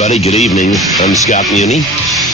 everybody. Good evening. I'm Scott Muni,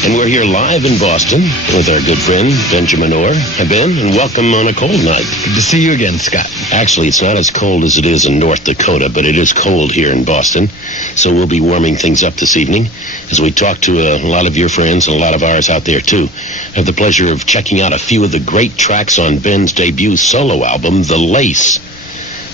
and we're here live in Boston with our good friend, Benjamin Orr. Hi, Ben, and welcome on a cold night. Good to see you again, Scott. Actually, it's not as cold as it is in North Dakota, but it is cold here in Boston, so we'll be warming things up this evening as we talk to a lot of your friends and a lot of ours out there, too. I have the pleasure of checking out a few of the great tracks on Ben's debut solo album, The Lace.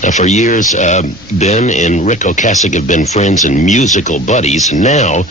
Now, for years, Ben and Rick Ocasek have been friends and musical buddies. Now,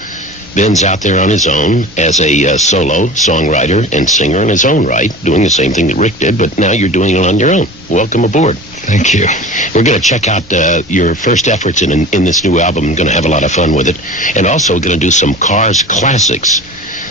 Ben's out there on his own as a solo songwriter and singer in his own right, doing the same thing that Rick did, but now you're doing it on your own. Welcome aboard. Thank you. We're going to check out your first efforts in this new album. I'm going to have a lot of fun with it. And also going to do some Cars classics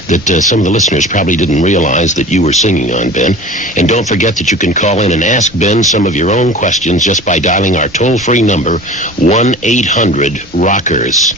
that some of the listeners probably didn't realize that you were singing on, Ben. And don't forget that you can call in and ask Ben some of your own questions just by dialing our toll-free number, 1-800-ROCKERS.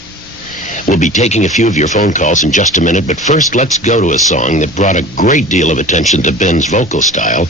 We'll be taking a few of your phone calls in just a minute, but first let's go to a song that brought a great deal of attention to Ben's vocal style.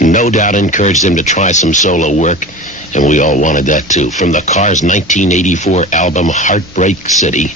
No doubt encouraged him to try some solo work, and we all wanted that too. From the Cars' 1984 album, Heartbeat City.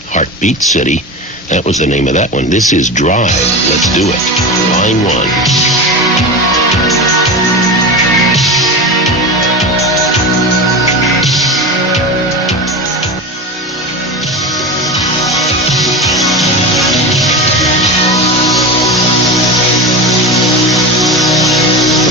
That was the name of that one. This is Drive. Let's do it. Line 1.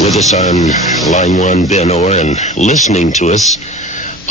With us on line 1, Ben Orr, and listening to us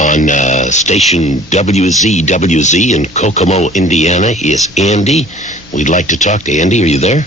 on station WZWZ in Kokomo, Indiana, is Andy. We'd like to talk to Andy. Are you there?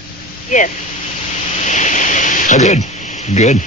Yes. How good? Good.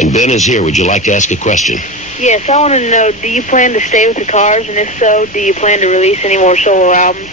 And Ben is here. Would you like to ask a question? Yes, I want to know, do you plan to stay with the Cars? And if so, do you plan to release any more solo albums?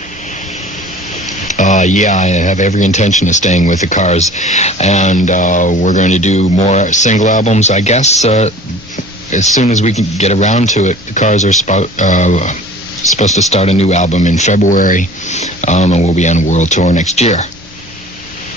Yeah, I have every intention of staying with the Cars. And we're going to do more single albums, I guess, as soon as we can get around to it. The Cars are supposed to start a new album in February, and we'll be on a world tour next year.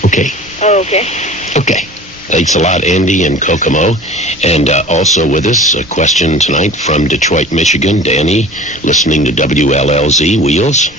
Okay. Oh, okay. Okay. Thanks a lot, Andy in Kokomo. And also with us, a question tonight from Detroit, Michigan. Danny, listening to WLLZ Wheels.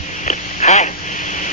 Hi.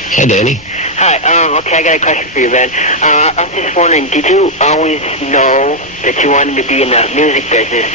Hi, Danny. Hi, okay, I got a question for you, Ben. I was just wondering, did you always know that you wanted to be in the music business?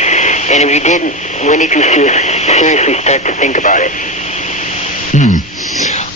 And if you didn't, when did you seriously start to think about it?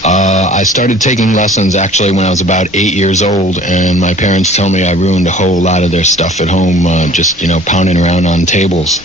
I started taking lessons actually when I was about 8 years old, and my parents told me I ruined a whole lot of their stuff at home, just, pounding around on tables.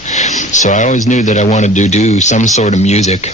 So I always knew that I wanted to do some sort of music.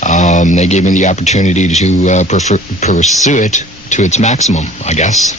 They gave me the opportunity to pursue it to its maximum, I guess.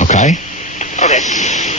Okay? Okay.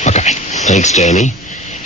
Okay. Thanks, Danny.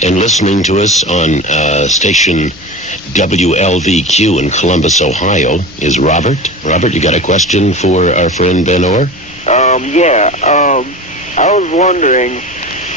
And listening to us on station WLVQ in Columbus, Ohio, is Robert. Robert, you got a question for our friend Ben Orr? I was wondering,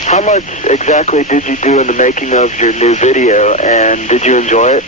how much exactly did you do in the making of your new video, and did you enjoy it?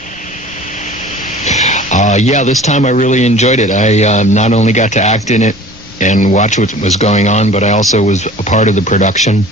Yeah, this time I really enjoyed it. I not only got to act in it and watch what was going on, but I also was a part of the production,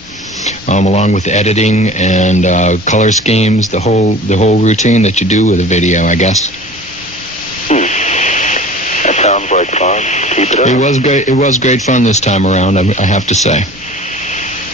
along with editing and color schemes, the whole routine that you do with a video, I guess. That sounds like fun. Keep it up. It was great. It was great fun this time around, I have to say.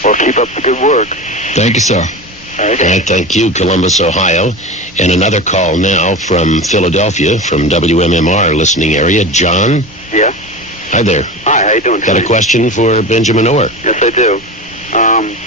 Well, keep up the good work. Thank you, sir. Okay. Thank you, Columbus, Ohio. And another call now from Philadelphia, from WMMR listening area. John? Yeah? Hi there. Hi, how you doing? Got a question for Benjamin Orr? Yes, I do.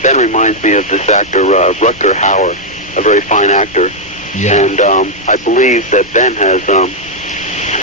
Ben reminds me of this actor, Rutger Hauer, a very fine actor. Yeah. And I believe that Ben has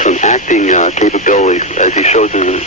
some acting capabilities, as he shows in his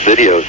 videos.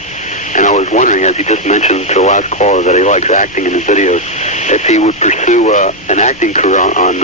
And I was wondering, as he just mentioned to the last caller, that he likes acting in his videos, if he would pursue an acting career on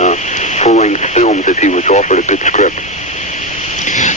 full-length films if he was offered a good script.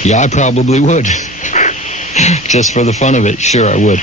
Yeah, I probably would. Just for the fun of it, sure, I would.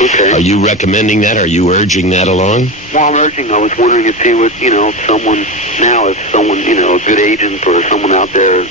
Okay. Are you recommending that? Are you urging that along? Well, I'm urging. I was wondering if he would, if someone, a good agent or someone out there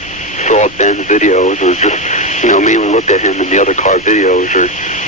saw Ben's videos or just, mainly looked at him in the other car videos or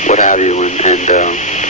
what have you and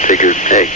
figured, hey,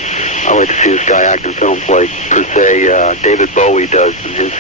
I'd like to see this guy act in films like, per se, David Bowie does in his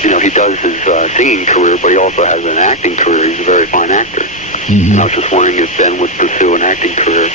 he does his singing career, but he also has an acting career. He's a very fine actor. Mm-hmm. And I was just wondering if Ben would pursue an acting career.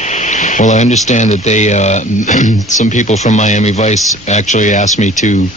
Well, I understand that they, some people from Miami Vice actually asked me to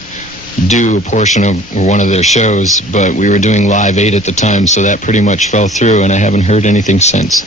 do a portion of one of their shows, but we were doing Live 8 at the time, so that pretty much fell through, and I haven't heard anything since.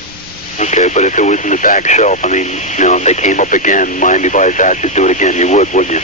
Okay, but if it was in the back shelf, I mean, they came up again, Miami Vice asked you to do it again, you would, wouldn't you?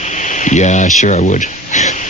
Yeah, sure I would.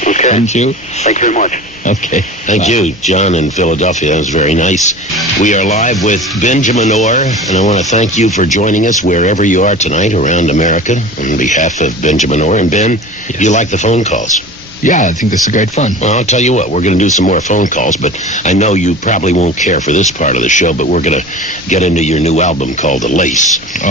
Okay. Thank you. Thank you very much. Okay. Thank you, John in Philadelphia. That was very nice. We are live with Benjamin Orr, and I want to thank you for joining us wherever you are tonight around America on behalf of Benjamin Orr. And Ben, yes. You like the phone calls? Yeah, I think this is great fun. Well, I'll tell you what, we're going to do some more phone calls, but I know you probably won't care for this part of the show, but we're going to get into your new album called The Lace. Oh,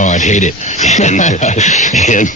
I'd hate it. and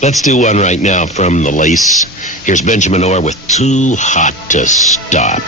let's do one right now from The Lace. Here's Benjamin Orr with Too Hot to Stop.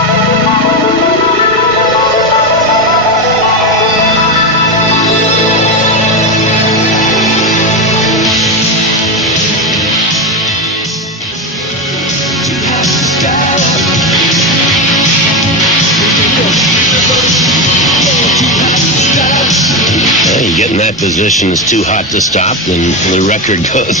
You get in that position, it's too hot to stop, and the record goes,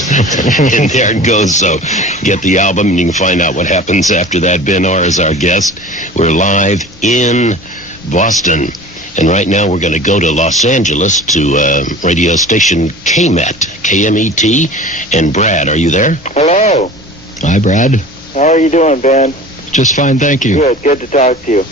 and there it goes. So get the album, and you can find out what happens after that. Ben Orr is our guest. We're live in Boston, and right now we're going to go to Los Angeles to radio station KMET, K-M-E-T, and Brad, are you there? Hello. Hi, Brad. How are you doing, Ben? Just fine, thank you. Good to talk to you.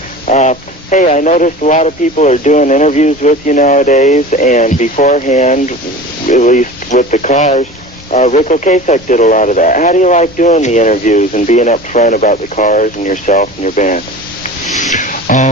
Hey, I noticed a lot of people are doing interviews with you nowadays, and beforehand, at least with the cars, Rick Ocasek did a lot of that. How do you like doing the interviews and being up front about the cars and yourself and your band?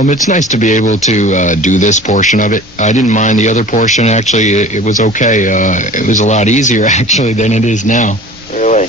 It's nice to be able to do this portion of it. I didn't mind the other portion, actually. It was okay. It was a lot easier, actually, than it is now. Really?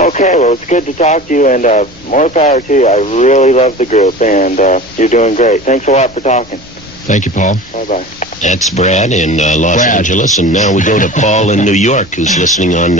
Okay, well, it's good to talk to you, and more power to you. I really love the group, and you're doing great. Thanks a lot for talking. Thank you, Paul. Bye-bye. That's Brad in Los Angeles, and now we go to Paul in New York, who's listening on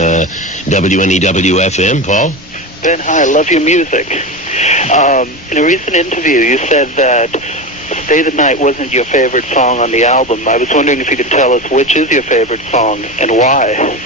WNEW-FM. Paul? Ben, hi, I love your music. In a recent interview, you said that Stay the Night wasn't your favorite song on the album. I was wondering if you could tell us which is your favorite song and why.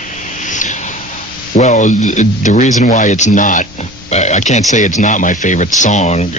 Well, the reason why it's not, I can't say it's not my favorite song.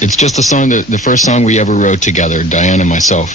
It's just a song, the first song we ever wrote together, Diane and myself.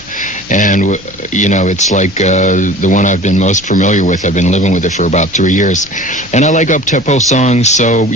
And, it's like the one I've been most familiar with. I've been living with it for about 3 years. And I like up-tempo songs, so,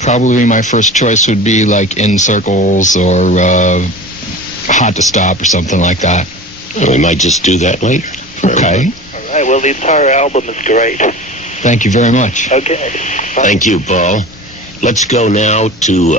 probably my first choice would be like In Circles or Hot to Stop or something like that. Well, we might just do that later. Okay. All right, well, the entire album is great. Thank you very much. Okay. Bye. Thank you, Paul. Let's go now to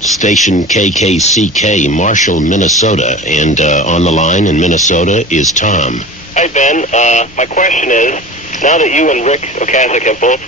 station KKCK, Marshall, Minnesota. And on the line in Minnesota is Tom. Hi, Ben. My question is, now that you and Rick Ocasek have both,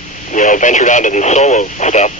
ventured out into the solo stuff,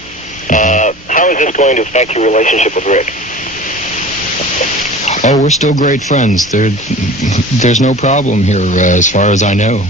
how is this going to affect your relationship with Rick? Oh, we're still great friends. There's no problem here, as far as I know.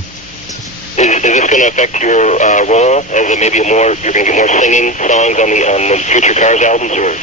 Is this going to affect your role as maybe you're going to get more singing songs on the future Cars albums, or?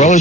Well,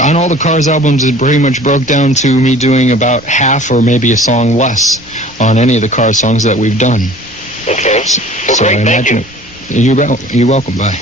on all the Cars albums, it pretty much broke down to me doing about half or maybe a song less on any of the Cars songs that we've done. Okay. Well, so great. I imagine Thank you. You're welcome. Bye.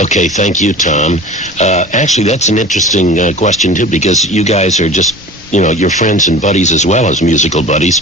Okay, thank you, Tom. Actually, that's an interesting question, too, because you guys are just, you're friends and buddies as well as musical buddies.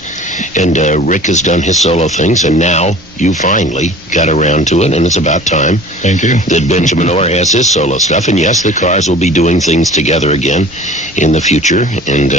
And Rick has done his solo things, and now you finally got around to it, and it's about time. Thank you. That Benjamin Orr has his solo stuff. And yes, the Cars will be doing things together again in the future, and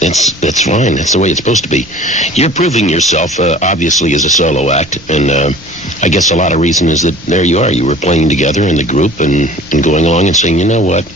that's fine. That's the way it's supposed to be. You're proving yourself, obviously, as a solo act, and I guess a lot of reason is that there you are. You were playing together in the group and going along and saying, you know what,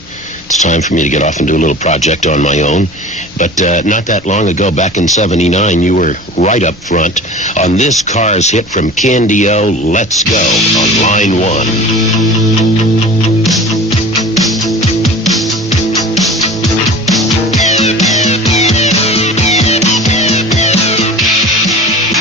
it's time for me to get off and do a little project on my own. But not that long ago, back in '79, you were right up front on this Cars hit from Candy-O, Let's Go, on line 1.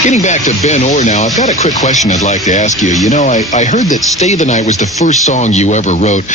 Getting back back to Ben Orr now. I've got a quick question I'd like to ask you. You know, I heard that Stay the Night was the first song you ever wrote,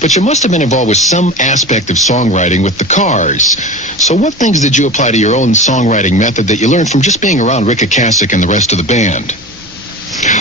but you must have been involved with some aspect of songwriting with the Cars. So what things did you apply to your own songwriting method that you learned from just being around Rick Ocasek and the rest of the band?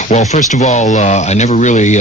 Well, first of all, I never really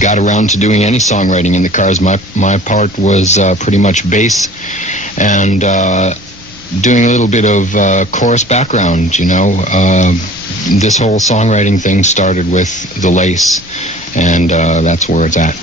got around to doing any songwriting in the Cars. My part was pretty much bass and doing a little bit of chorus background, you know. This whole songwriting thing started with The Lace, and that's where it's at.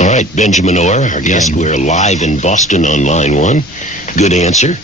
All right, Benjamin Orr, our guest. We're live in Boston on line 1. Good answer.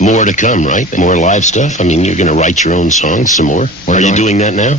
More to come, right? More live stuff? I mean, you're going to write your own songs some more. Are you doing that now?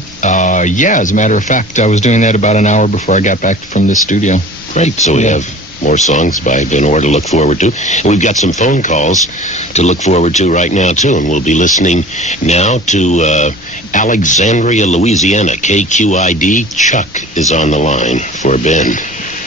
Yeah, as a matter of fact, I was doing that about an hour before I got back from the studio. Great, so we have more songs by Ben Orr to look forward to. And we've got some phone calls to look forward to right now, too. And we'll be listening now to Alexandria, Louisiana. KQID. Chuck is on the line for Ben.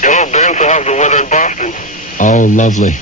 Hello, Ben. So how's the weather in Boston? Oh, lovely.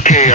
Okay,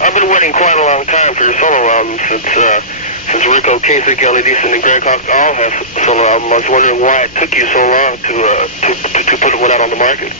I've been waiting quite a long time for your solo album since Rick Ocasek, Ellie Deason, and Greg Hawk all have solo album. I was wondering why it took you so long to put one out on the market.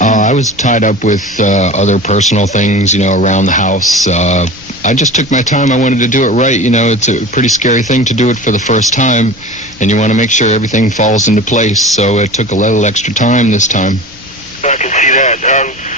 I was tied up with other personal things, you know, around the house. I just took my time. I wanted to do it right. You know, it's a pretty scary thing to do it for the first time, and you want to make sure everything falls into place. So it took a little extra time this time. I can see that.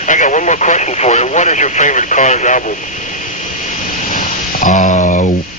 I got one more question for you. What is your favorite Cars album?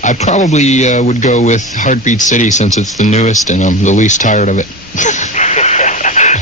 I probably would go with Heartbeat City since it's the newest and I'm the least tired of it.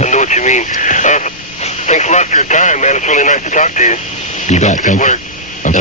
I know what you mean. Thanks a lot for your time, man. It's really nice to talk to you. You bet. Thank you.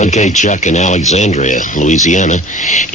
Okay, Chuck in Alexandria, Louisiana.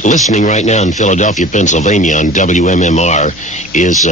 Listening right now in Philadelphia, Pennsylvania on WMMR is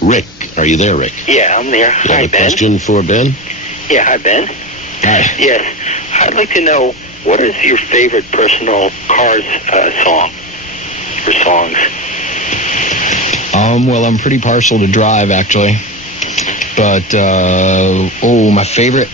Rick. Are you there, Rick? Yeah, I'm there. You Hi, have a Ben. question for Ben? Yeah, hi, Ben. Hi. Yes. I'd like to know, what is your favorite personal Cars song or songs? Well, I'm pretty partial to Drive, actually. But, my favorite,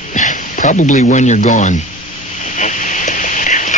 probably When You're Gone.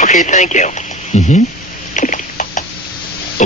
Okay, thank you. Mm-hmm.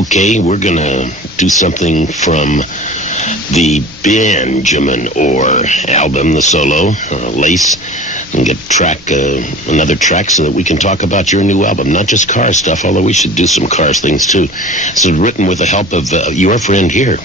Okay, we're going to do something from the Benjamin Orr album, the solo, Lace, and get another track so that we can talk about your new album. Not just car stuff, although we should do some Cars things too. So written with the help of your friend here,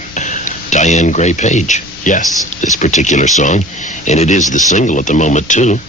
Diane Gray Page. Yes. This particular song, and it is the single at the moment too.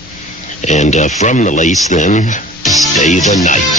And from the Lace then, Stay the Night.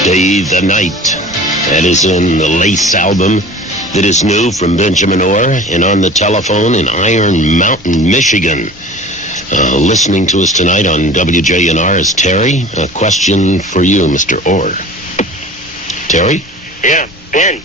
Stay the Night. That is in the Lace album that is new from Benjamin Orr, and on the telephone in Iron Mountain, Michigan. Listening to us tonight on WJNR is Terry. A question for you, Mr. Orr. Terry? Yeah, Ben.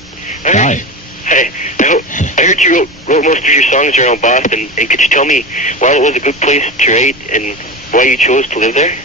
Hi. Hey, I heard you wrote most of your songs around Boston, and could you tell me why it was a good place to write and why you chose to live there?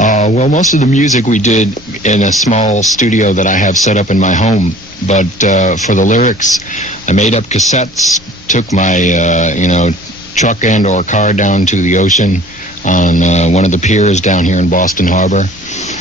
Well, most of the music we did in a small studio that I have set up in my home. But for the lyrics, I made up cassettes, took my, truck and or car down to the ocean on one of the piers down here in Boston Harbor,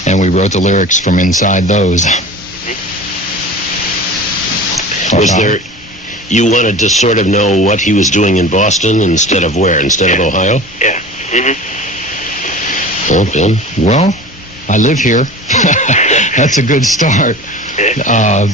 and we wrote the lyrics from inside those. You wanted to sort of know what he was doing in Boston instead of where? Instead of Ohio? Yeah. Well, Ben? Well, I live here. That's a good start. I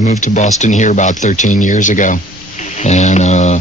moved to Boston here about 13 years ago, and I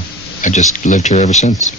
just lived here ever since.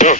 Oh.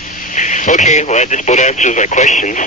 Okay, well, that just about answers my questions.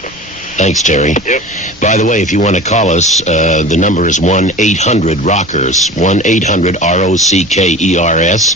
Thanks, Terry. Yep. By the way, if you want to call us, the number is 1-800-ROCKERS, 1-800-ROCKERS.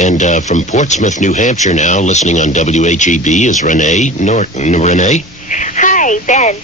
And from Portsmouth, New Hampshire now, listening on WHEB is Renee Norton. Renee? Hi, Ben.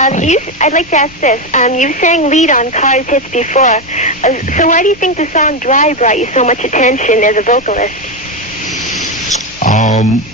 I'd like to ask this. You sang lead on Cars hits before. So why do you think the song Drive brought you so much attention as a vocalist?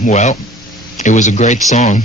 Well, it was a great song.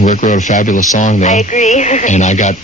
Rick wrote a fabulous song, though. I agree. And I got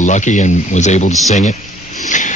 lucky and was able to sing it.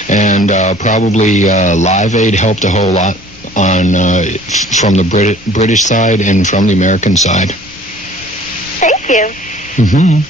and probably Live Aid helped a whole lot on from the British side and from the American side. Thank you. Mm-hmm.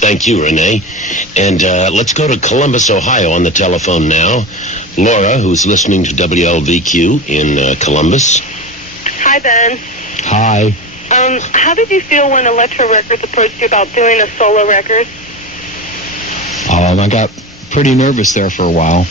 Thank you, Renee. And let's go to Columbus, Ohio on the telephone now. Laura, who's listening to WLVQ in Columbus. Hi, Ben. Hi. How did you feel when Elektra Records approached you about doing a solo record? I got pretty nervous there for a while.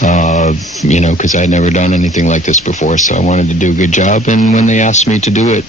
Because I had never done anything like this before, so I wanted to do a good job. And when they asked me to do it,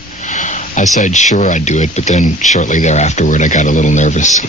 I said sure I'd do it, but then shortly thereafterward I got a little nervous.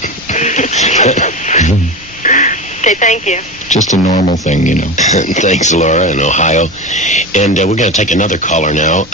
Okay, thank you. Just a normal thing, Thanks, Laura, in Ohio. And we're going to take another caller now.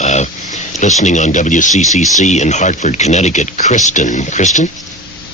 Listening on WCCC in Hartford, Connecticut, Kristen. Kristen,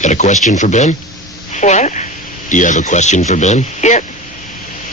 got a question for Ben? What? Do you have a question for Ben? Yep.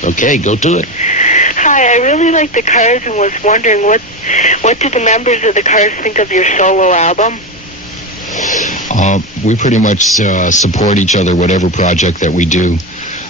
Okay, go to it. Hi, I really like the Cars and was wondering what do the members of the Cars think of your solo album? We pretty much support each other, whatever project that we do.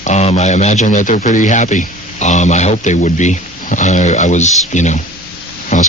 I imagine that they're pretty happy. I hope they would be. I was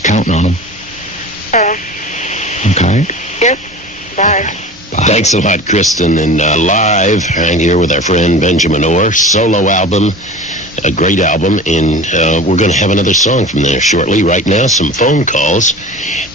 counting on them. Okay. Yep. Bye. Thanks a lot, Kristen. And live right here with our friend Benjamin Orr, solo album, a great album. And we're going to have another song from there shortly. Right now, some phone calls.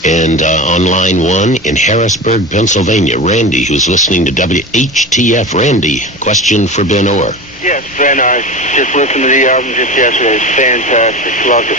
And on line one in Harrisburg, Pennsylvania, Randy, who's listening to WHTF. Randy, question for Ben Orr. Yes, Ben, I just listened to the album just yesterday. It's fantastic. Loved it.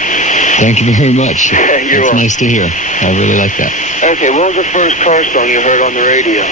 Thank you very much. You're It's welcome. nice to hear. I really like that. Okay, what was the first car song you heard on the radio?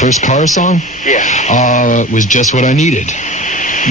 First car song? Yeah. Was Just What I Needed.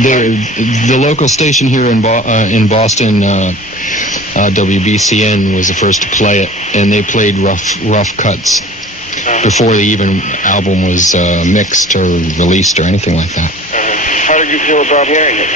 The local station here in Boston, WBCN, was the first to play it, and they played rough cuts before the even album was mixed or released or anything like that. How did you feel about hearing it?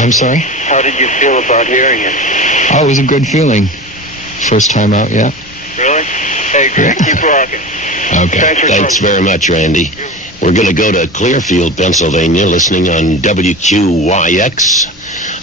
I'm sorry? How did you feel about hearing it? Oh, it was a good feeling. First time out, yeah. Really? Hey, great. Keep rocking. Okay. Thanks very much, Randy. We're going to go to Clearfield, Pennsylvania, listening on WQYX.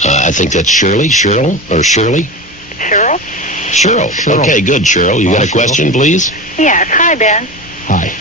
I think that's Shirley. Cheryl? Cheryl? Cheryl. Okay, good, Cheryl. You got a question, please? Yes. Hi, Ben. Hi.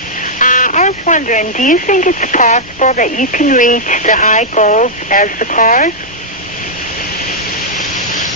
I was wondering, do you think it's possible that you can reach the high goals as the Cars?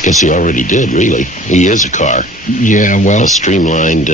Guess he already did, really. He is a car. Yeah, well... A streamlined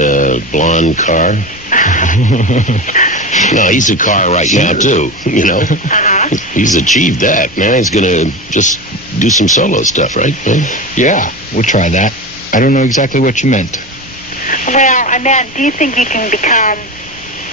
blonde car. No, he's a car right now, too, He's achieved that. Now he's going to just do some solo stuff, right? Yeah, we'll try that. I don't know exactly what you meant. Well, I meant, do you think you can become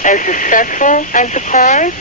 as successful as the Cars?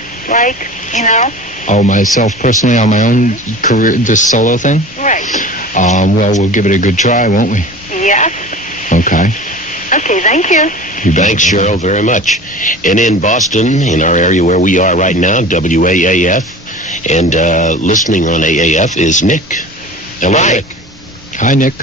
Oh, myself personally on my own career, this solo thing? Right. Well, we'll give it a good try, won't we? Yes. Okay. Okay, thank you. Thanks, Cheryl, very much. And in Boston, in our area where we are right now, WAAF, and listening on AAF is Nick. Hello, Hi. Nick. Hi, Nick.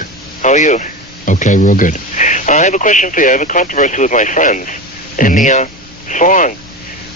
How are you? Okay, real good. I have a question for you. I have a controversy with my friends. In the song,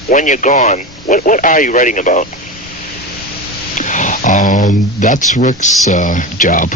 When You're Gone, what are you writing about? That's Rick's job.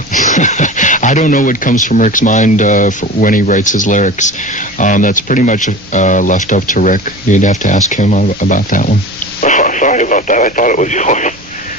I don't know what comes from Rick's mind when he writes his lyrics. That's pretty much left up to Rick. You'd have to ask him about that one. Oh, sorry about that. I thought it was yours.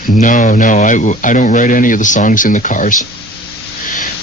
No, I don't write any of the songs in the Cars.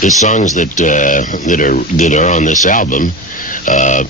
The songs that are on this album,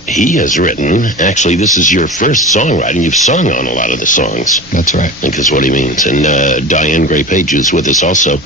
he has written. Actually, this is your first songwriting. You've sung on a lot of the songs. That's right. I think is what he means. And Diane Gray Page is with us also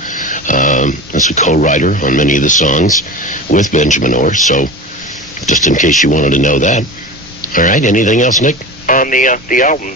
as a co-writer on many of the songs with Benjamin Orr. So just in case you wanted to know that. All right. Anything else, Nick? On the album,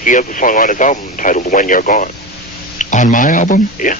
he has a song on his album titled When You're Gone. On my album? Yes.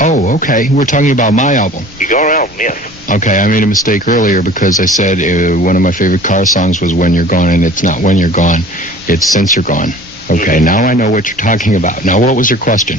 Oh, okay. We're talking about my album. Your album, yes. Okay, I made a mistake earlier because I said one of my favorite Car songs was When You're Gone, and it's not When You're Gone. It's Since You're Gone. Okay, now I know what you're talking about. Now, what was your question?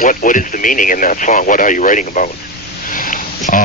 What is the meaning in that song? What are you writing about?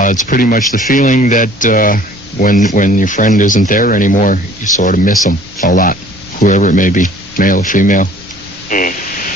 It's pretty much the feeling that when your friend isn't there anymore, you sort of miss him a lot, whoever it may be, male or female.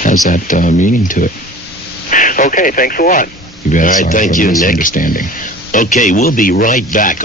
Has that meaning to it. Okay, thanks a lot. You bet. All right, Sorry thank for the you, Nick. misunderstanding. Okay, we'll be right back.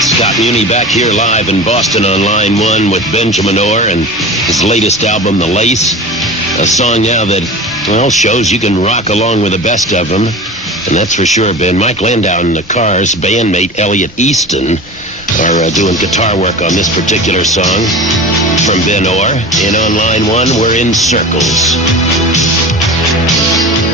Scott Muni back here live in Boston on Line 1 with Benjamin Orr and his latest album, The Lace. A song now that, well, shows you can rock along with the best of them. And that's for sure, Ben. Mike Landau and the Cars' bandmate Elliot Easton are doing guitar work on this particular song from Ben Orr. And on Line 1, we're in Circles.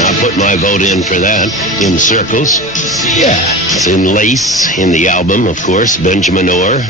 I put my vote in for that. In Circles. Yeah. It's in Lace, in the album, of course. Benjamin Orr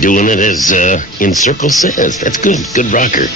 doing it as In Circles says. That's good. Good rocker.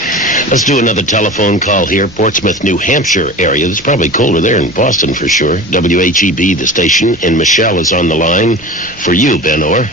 Let's do another telephone call here. Portsmouth, New Hampshire area. It's probably colder there in Boston for sure. WHEB, the station. And Michelle is on the line for you, Ben Orr.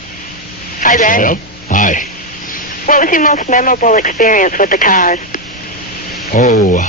Hi, Ben. Hi. What was your most memorable experience with the Cars? Oh,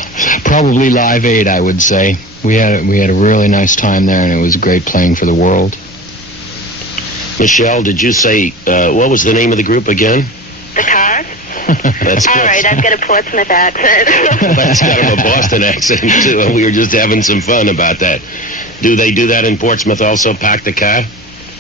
probably Live Aid, I would say. We had a really nice time there, and it was great playing for the world. Michelle, did you say, what was the name of the group again? The Cars? That's All close. right, I've got a Portsmouth accent. That's kind of a Boston accent, too, and we were just having some fun about that. Do they do that in Portsmouth also, pack the car?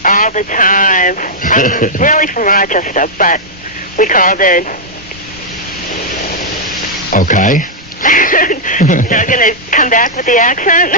All the time. I'm really from Rochester, but we called it... Okay. You're not going to come back with the accent?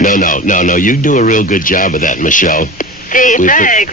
No. You do a real good job of that, Michelle. Gee, thanks.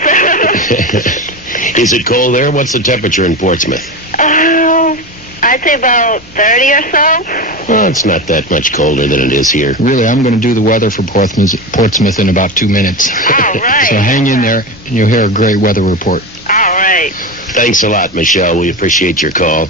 Is it cold there? What's the temperature in Portsmouth? I'd say about 30 or so. Well, it's not that much colder than it is here. Really, I'm going to do the weather for Portsmouth in about 2 minutes. All right. So hang in there, and you'll hear a great weather report. All right. Thanks a lot, Michelle. We appreciate your call.